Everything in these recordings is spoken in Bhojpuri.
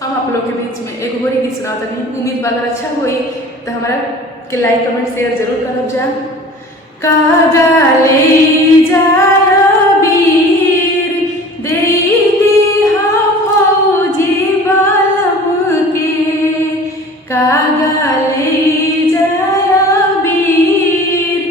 हम आप लोग के बीच में एक होरी गीत सुनाता नहीं। उम्मीद बा अगर अच्छा होई तो हमारा के लाइक कमेंट शेयर जरूर करब जा। कागाले जाय वीर देई दिहा फौजी बलम के, कागाले जाय वीर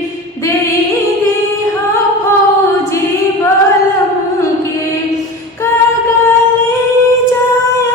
देई दिहा फौजी बलम के, कागाले जाय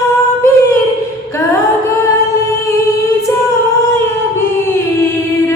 वीर, कागाले जाय वीर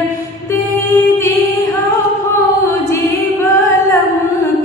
देई दिहा फौजी बलम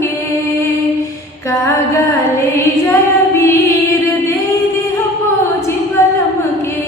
के, कागाले जाय वीर देई दिहा फौजी बलम के,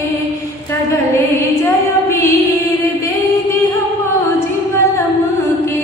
कागाले जाय वीर देई दिहा फौजी बलम के,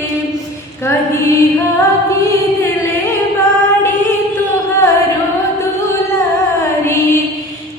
कहिहा कि दिले बाड़ी तुहरो दुलारी,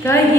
कही